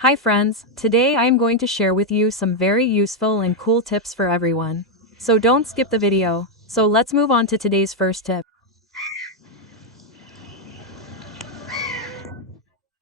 Hi friends, today I am going to share with you some very useful and cool tips for everyone. So don't skip the video. So let's move on to today's first tip.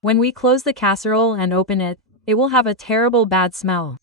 When we close the casserole and open it, it will have a terrible bad smell.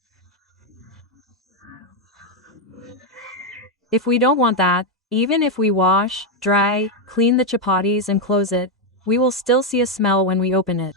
If we don't want that, even if we wash, dry, clean the chapatis and close it, we will still see a smell when we open it.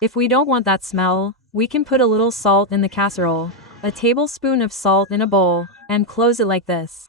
If we don't want that smell, we can put a little salt in the casserole, a tablespoon of salt in a bowl, and close it like this.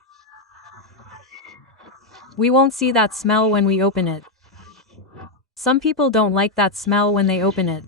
We won't see that smell when we open it. Some people don't like that smell when they open it.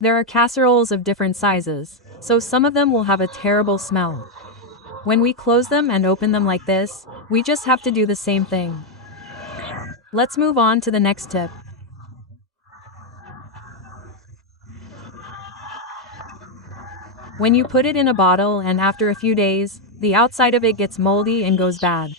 There are casseroles of different sizes, so some of them will have a terrible smell. When we close them and open them like this, we just have to do the same thing. Let's move on to the next tip. When you put it in a bottle and after a few days, the outside of it gets moldy and goes bad.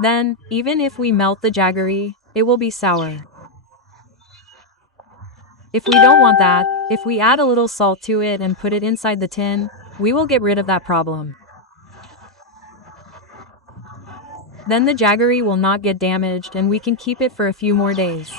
Then, even if we melt the jaggery, it will be sour. If we don't want that, if we add a little salt to it and put it inside the tin, we will get rid of that problem. Then the jaggery will not get damaged and we can keep it for a few more days.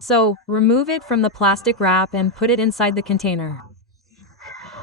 So, remove it from the plastic wrap and put it inside the container.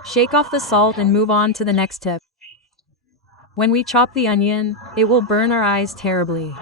Shake off the salt and move on to the next tip. When we chop the onion, it will burn our eyes terribly.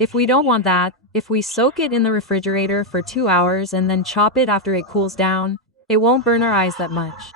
If we don't want that, if we soak it in the refrigerator for 2 hours and then chop it after it cools down, it won't burn our eyes that much.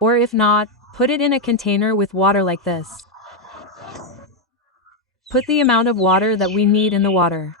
Or if not, put it in a container with water like this. Put the amount of water that we need in the water.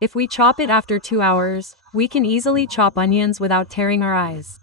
If we chop it after 2 hours, we can easily chop onions without tearing our eyes.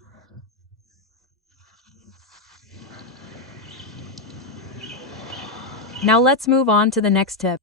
Now let's move on to the next tip.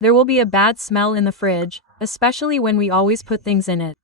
There will be a bad smell in the fridge, especially when we always put things in it.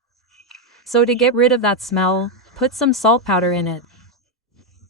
So to get rid of that smell, put some salt powder in it.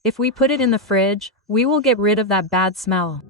If we put it in the fridge, we will get rid of that bad smell.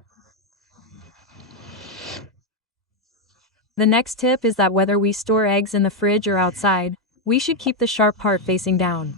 The next tip is that whether we store eggs in the fridge or outside, we should keep the sharp part facing down.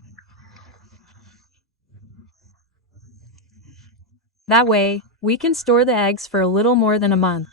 That way, we can store the eggs for a little more than a month.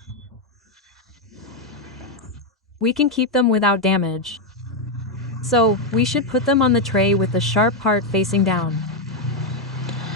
We can keep them without damage. So, we should put them on the tray with the sharp part facing down.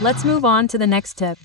Let's move on to the next tip.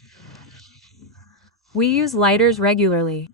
We use lighters regularly.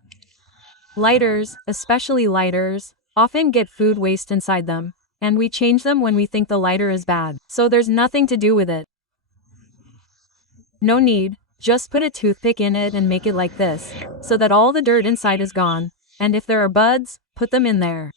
Lighters, especially lighters, often get food waste inside them, and we change them when we think the lighter is bad, so there's nothing to do with it. No need, just put a toothpick in it and make it like this, so that all the dirt inside is gone, and if there are buds, put them in there.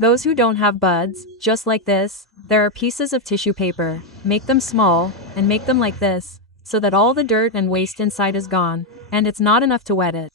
Those who don't have buds, just like this, there are pieces of tissue paper, make them small, and make them like this, so that all the dirt and waste inside is gone, and it's not enough to wet it.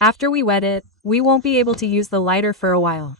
After we wet it, we won't be able to use the lighter for a while.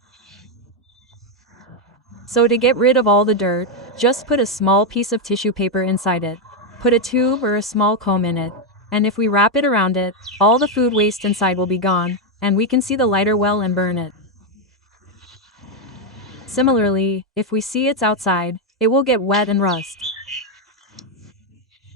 So to get rid of all the dirt, just put a small piece of tissue paper inside it, put a tube or a small comb in it, and if we wrap it around it, all the food waste inside will be gone, and we can see the lighter well and burn it. Similarly, if we see it's outside, it will get wet and rust.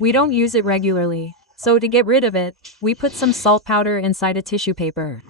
We don't use it regularly, so to get rid of it, we put some salt powder inside a tissue paper.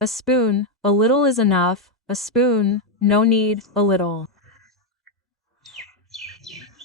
A spoon, a little is enough, a spoon, no need, a little.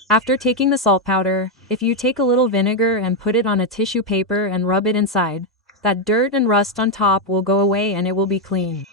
After taking the salt powder, if you take a little vinegar and put it on a tissue paper and rub it inside, that dirt and rust on top will go away and it will be clean.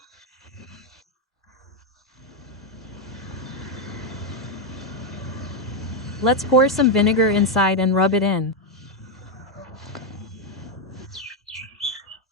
Let's pour some vinegar inside and rub it in.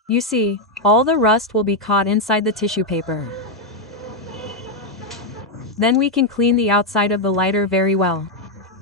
You see, all the rust will be caught inside the tissue paper. Then we can clean the outside of the lighter very well.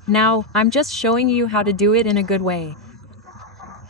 Now, I'm just showing you how to do it in a good way.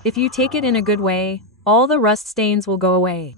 If you take it in a good way, all the rust stains will go away.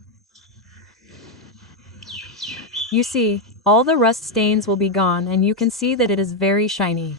You see, all the rust stains will be gone and you can see that it is very shiny.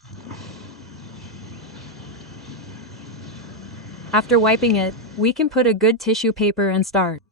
After wiping it, we can put a good tissue paper and start.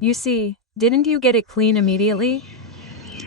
You see, didn't you get it clean immediately?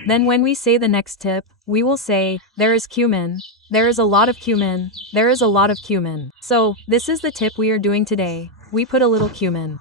Then when we say the next tip, we will say, there is cumin, there is a lot of cumin, there is a lot of cumin. So, this is the tip we are doing today, we put a little cumin.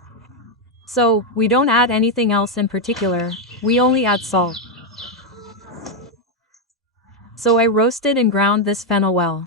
So, we don't add anything else in particular, we only add salt. So I roasted and ground this fennel well.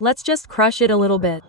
Let's just crush it a little bit.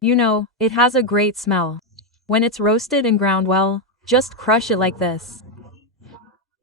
You know, it has a great smell. When it's roasted and ground well, just crush it like this.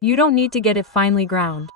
You don't need to get it finely ground.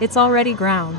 It's already ground.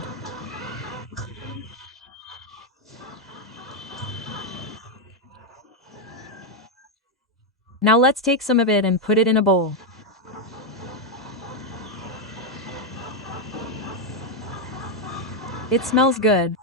Now let's take some of it and put it in a bowl. It smells good.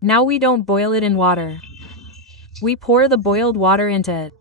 Now we don't boil it in water. We pour the boiled water into it.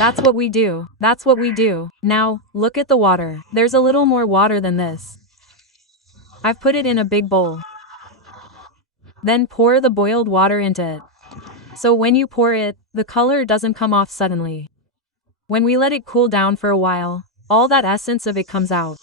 That's what we do. That's what we do. Now, look at the water. There's a little more water than this. I've put it in a big bowl. Then pour the boiled water into it. So when you pour it, the color doesn't come off suddenly. When we let it cool down for a while, all that essence of it comes out.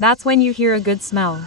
That's when you hear a good smell.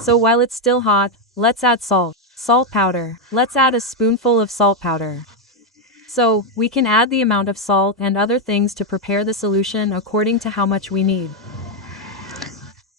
So while it's still hot, let's add salt. Salt powder. Let's add a spoonful of salt powder. So, we can add the amount of salt and other things to prepare the solution according to how much we need.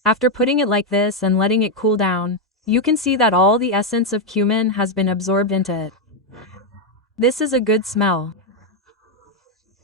After putting it like this and letting it cool down, you can see that all the essence of cumin has been absorbed into it. This is a good smell.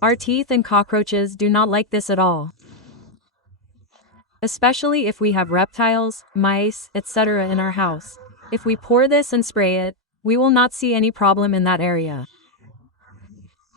Our teeth and cockroaches do not like this at all. Especially if we have reptiles, mice, etc. in our house. If we pour this and spray it, we will not see any problem in that area.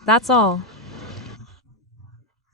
That's all.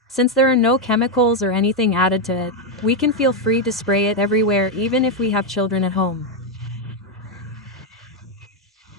Since there are no chemicals or anything added to it, we can feel free to spray it everywhere even if we have children at home.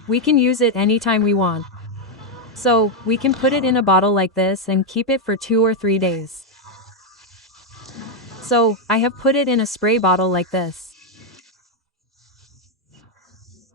We can use it anytime we want. So, we can put it in a bottle like this and keep it for 2 or 3 days. So, I have put it in a spray bottle like this.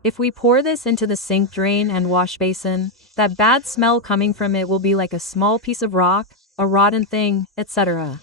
If we pour this into the sink drain and wash basin, that bad smell coming from it will be like a small piece of rock, a rotten thing, etc.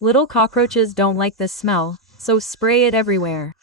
Little cockroaches don't like this smell, so spray it everywhere.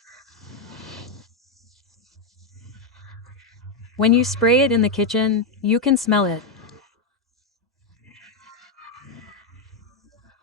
When you spray it in the kitchen, you can smell it.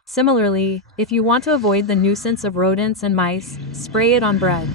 Similarly, if you want to avoid the nuisance of rodents and mice, spray it on bread.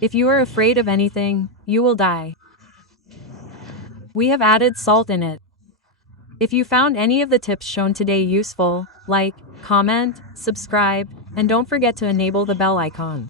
If you are afraid of anything, you will die. We have added salt in it. If you found any of the tips shown today useful, like, comment, subscribe, and don't forget to enable the bell icon.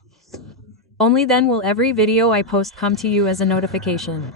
Only then will every video I post come to you as a notification.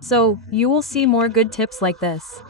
So, you will see more good tips like this.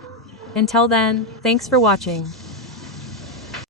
Until then, thanks for watching.